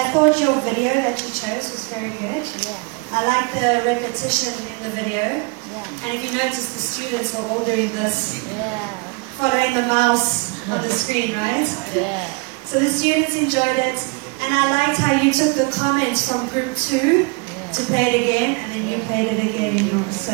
I thought your video that you chose was very good. Yeah. I like the repetition in the video. Yeah. And if you notice, the students are all doing this, Yeah. following the mouse on the screen, right? Yeah. So the students enjoyed it. And I liked how you took the comments from group 2 to play it again, and then you played it again in yours. So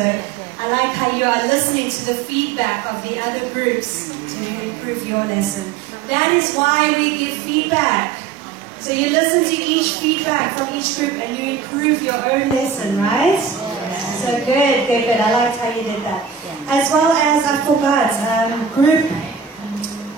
I like how you are listening to the feedback of the other groups to improve your lesson. That is why we give feedback. So you listen to each feedback from each group and you improve your own lesson, right? So good, good, good. I liked how you did that. As well as, I forgot,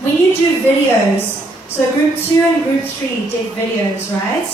when you do videos, so group 2 and group 3 did videos, right?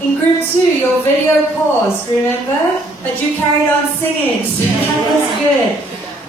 In group 2, your video paused, remember? But you carried on singing. That was good.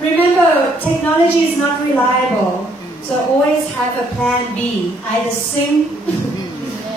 Remember, technology is not reliable. So always have a plan B. Either sing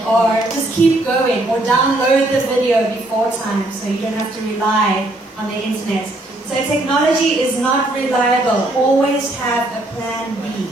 or just keep going, or download the video before time so you don't have to rely on the internet. So technology is not reliable. Always have a plan B.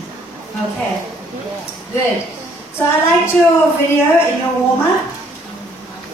Okay, good. So I liked your video in your warm-up.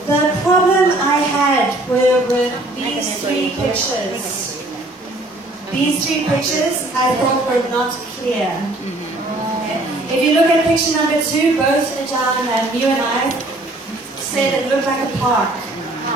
The problem I had were with these 3 pictures. These 3 pictures I thought were not clear. If you look at picture number 2, both Ajahn and you and I said it looked like a park,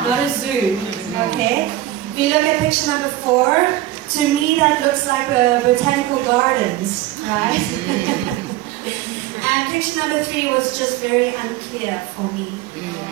not a zoo. Okay? If you look at picture number 4, to me that looks like a botanical gardens, right? And picture number 3 was just very unclear for me.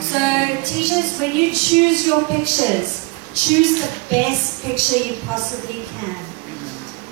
So teachers, when you choose your pictures, choose the best picture you possibly can.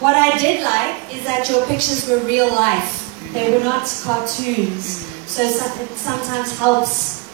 What I did like is that your pictures were real life. They were not cartoons. So it sometimes helps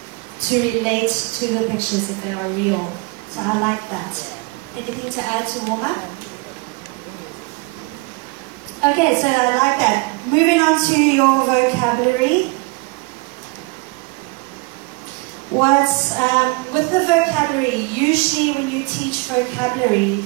to relate to the pictures if they are real. So I like that. Anything to add to warm up? Okay, so I like that. Moving on to your vocabulary. With the vocabulary, usually when you teach vocabulary,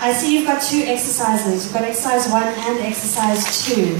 I see you've got 2 exercises. You've got exercise 1 and exercise 2.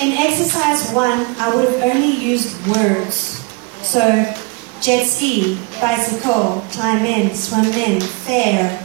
In exercise 1, I would have only used words. So, jet ski, bicycle, climb in, swim in, fair,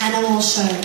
animal show.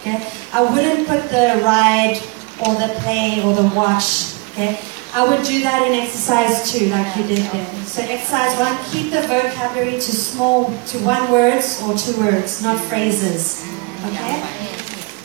Okay? I wouldn't put the ride or the play or the watch. Okay? I would do that in exercise 2 like you did there. So exercise 1, keep the vocabulary to 1 words or 2 words, not phrases. Okay?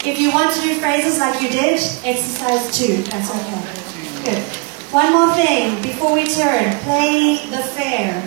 If you want to do phrases like you did, exercise 2, that's okay. Good. One more thing before we turn. Play the fair.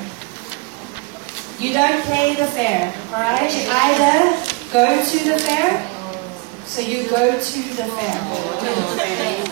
You don't play the fair, alright? You either go to the fair, so you go to the fair.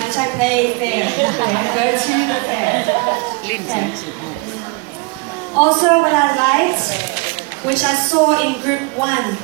As I play fair. Go to the fair. Okay. Also what I liked, which I saw in group 1,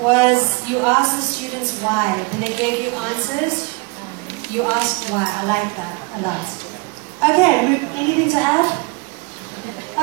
was you asked the students why. When they gave you answers, you asked why. I like that a lot. Okay, anything to add?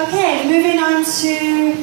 Okay, moving on to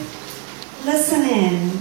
listening.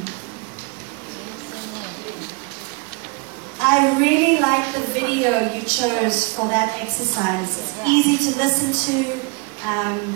I really like the video you chose for that exercise. It's easy to listen to.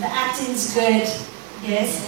The acting's good. Yes.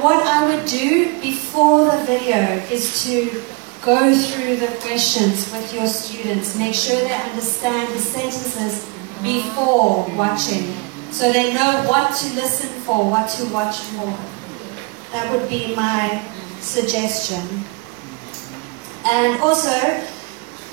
What I would do before the video is to go through the questions with your students. Make sure they understand the sentences before watching, so they know what to listen for, what to watch for. That would be my suggestion. And also,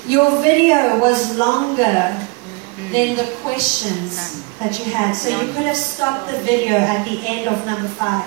your video was longer than the questions that you had. So you could have stopped the video at the end of number 5.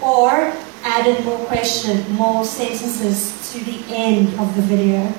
Or added more sentences to the end of the video.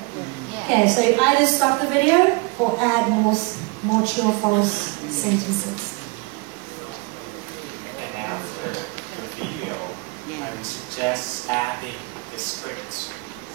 Okay, so you either stop the video or add more true or false sentences. And after the video, I would suggest adding the script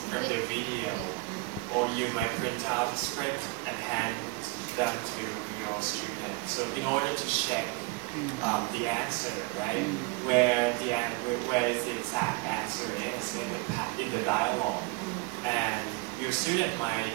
from the video, or you might print out the script and hand them to your student. So in order to check the answer, right? Where is the exact answer is in the dialogue, and your student might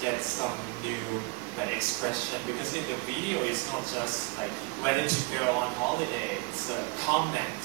get some new like expression, because in the video it's not just like where did you go on holiday, it's a comment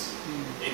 in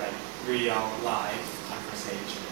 like real life conversation.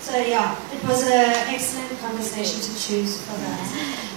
So yeah, it was an excellent conversation to choose for that.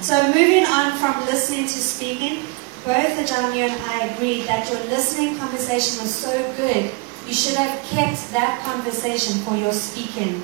So moving on from listening to speaking, both Ajahn and I agreed that your listening conversation was so good, you should have kept that conversation for your speaking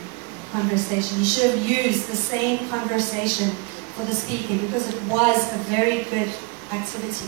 conversation. You should have used the same conversation for the speaking because it was a very good activity.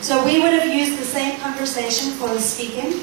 So we would have used the same conversation for the speaking.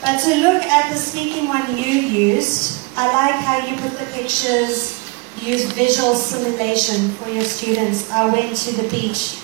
But to look at the speaking one you used, I like how you put the pictures, use visual simulation for your students. I went to the beach.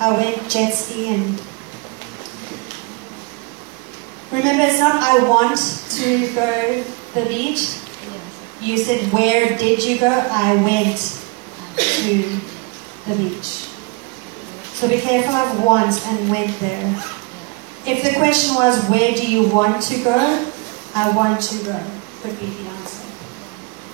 I went jet skiing. Remember, it's not I want to go to the beach. You said, where did you go? I went to the beach. So be careful of want and went there. If the question was, where do you want to go? I want to go, could be the answer.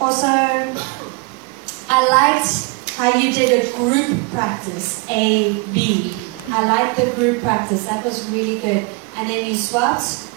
Also, I liked how you did a group practice, A, B. I liked the group practice, that was really good. And then you swapped.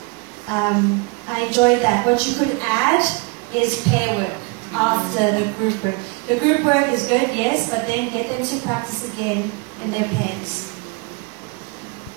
I enjoyed that. What you could add is pair work after the group work. The group work is good, yes, but then get them to practice again in their pairs.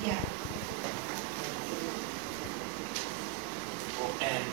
Yeah. And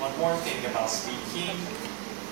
one more thing about speaking,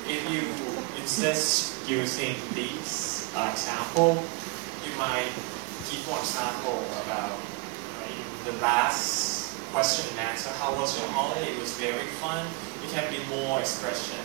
if you instead using these example, you might give one example about the last question and answer. How was your holiday? It was very fun. It can be more expression.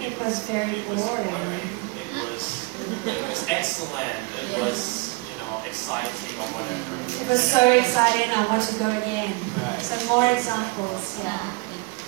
It was very boring. It was excellent. It was exciting or whatever. It was so exciting. I want to go again. Right. So more examples, yeah,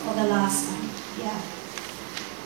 for the last one, yeah.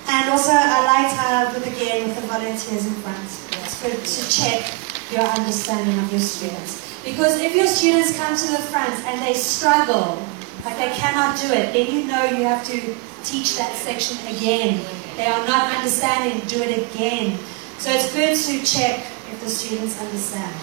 And also, I liked how, again, with the volunteers in front, it's good to check your understanding of your students. Because if your students come to the front and they struggle, like they cannot do it, then you know you have to teach that section again. They are not understanding, do it again. So it's good to check if the students understand.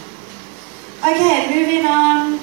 Okay, moving on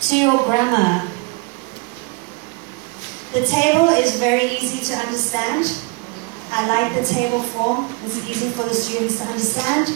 to your grammar. The table is very easy to understand. I like the table form. It's easy for the students to understand.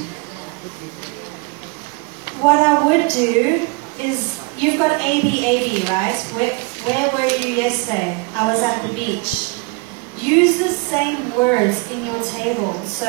What I would do is, you've got AB, right? Where were you yesterday? I was at the beach. Use the same words in your table. So,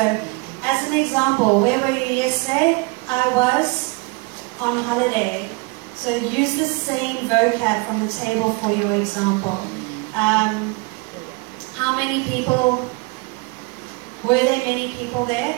as an example, where were you yesterday? I was on holiday. So use the same vocab from the table for your example. How many people, were there many people there?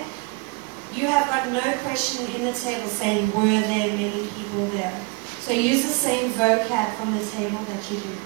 You have got no question in the table saying, were there many people there? So use the same vocab from the table that you do.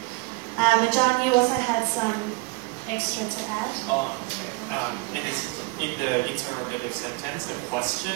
Ajahn, you also had some extra to add? And it's in the interrogative sentence, the question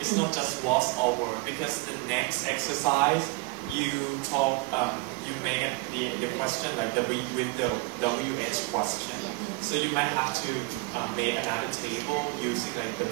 is not just was or were, because the next exercise you make the question like with the WH question. So you might have to make another table using like the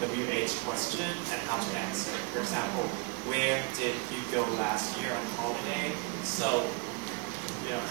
WH question and how to answer. For example, where did you go last year on holiday? So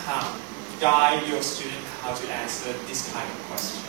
how guide your student how to answer this kind of question.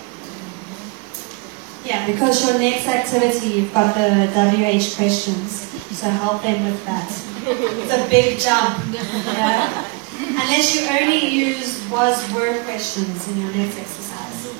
Yeah, because your next activity, you've got the WH questions, so help them with that. It's a big jump. Yeah? Unless you only use was-were questions in your next exercise.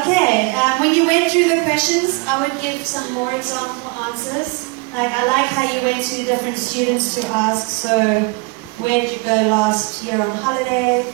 Okay, when you went through the questions, I would give some more example answers. Like, I like how you went to different students to ask, so where did you go last year on holiday?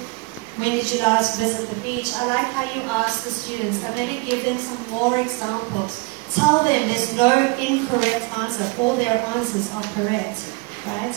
When did you last visit the beach? I like how you ask the students and maybe give them some more examples. Tell them there's no incorrect answer. All their answers are correct, right?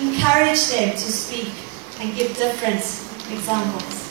Encourage them to speak and give different examples.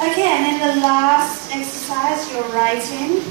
Okay, and then the last exercise, your writing.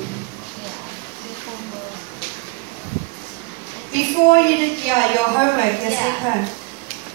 Before you did your homework, your take home.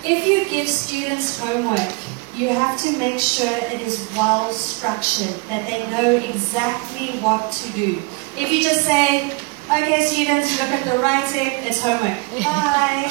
if you give students homework, you have to make sure it is well structured, that they know exactly what to do. If you just say, okay students, look at the writing, it's homework. Bye.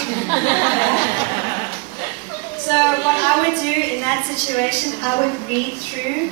So what I would do in that situation, I would read through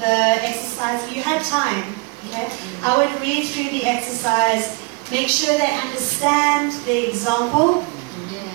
the exercise. You had time, okay? I would read through the exercise, make sure they understand the example,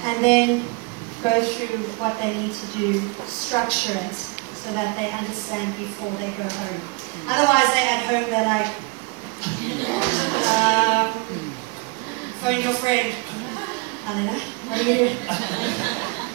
and then go through what they need to do, structure it, so that they understand before they go home. Otherwise, they're at home, they're like, phone your friend. I don't know, what do you do?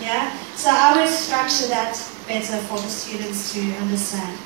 Yeah? So I would structure that better for the students to understand.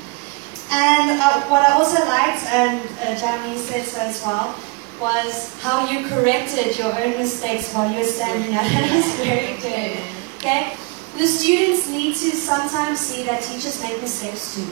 And what I also liked, and Jamie said so as well, was how you corrected your own mistakes while you were standing up. That was very good. Okay? The students need to sometimes see that teachers make mistakes too.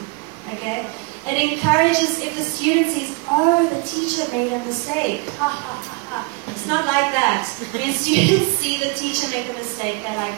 Okay? It encourages, if the student sees, oh, the teacher made a mistake. Ha ha ha ha. It's not like that. When students see the teacher make a mistake, they're like,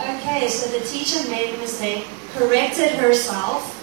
okay, so the teacher made a mistake, corrected herself.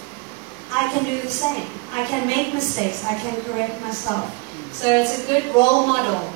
I can do the same. I can make mistakes. I can correct myself. So it's a good role model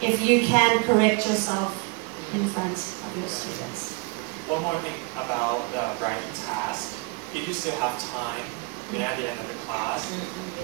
if you can correct yourself in front of your students. One more thing about the writing task. If you still have time, at the end of the class,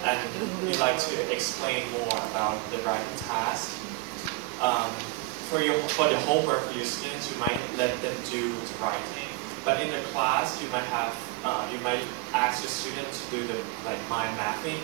and you'd like to explain more about the writing task, for the homework for your students, you might let them do the writing. But in the class, you might have you might ask your students to do the mind mapping,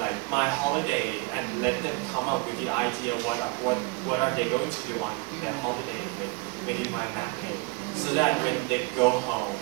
like my holiday, and let them come up with the idea what are they going to do on their holiday with maybe mind mapping, so that when they go home,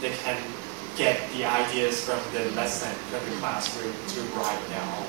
they can get the ideas from the lesson, from the classroom to write down.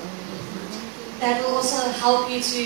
That will also help you to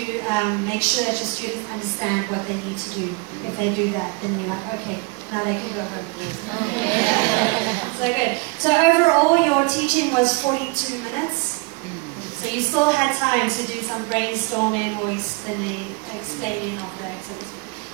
make sure that your students understand what they need to do. If they do that, then you're like, okay, now they can go home. So good. So overall, your teaching was 42 minutes. So you still had time to do some brainstorming or explaining of the activity.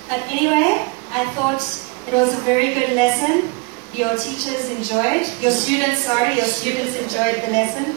But anyway, I thought it was a very good lesson. Your teachers enjoyed, your students enjoyed the lesson.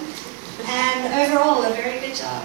And overall, a very good job.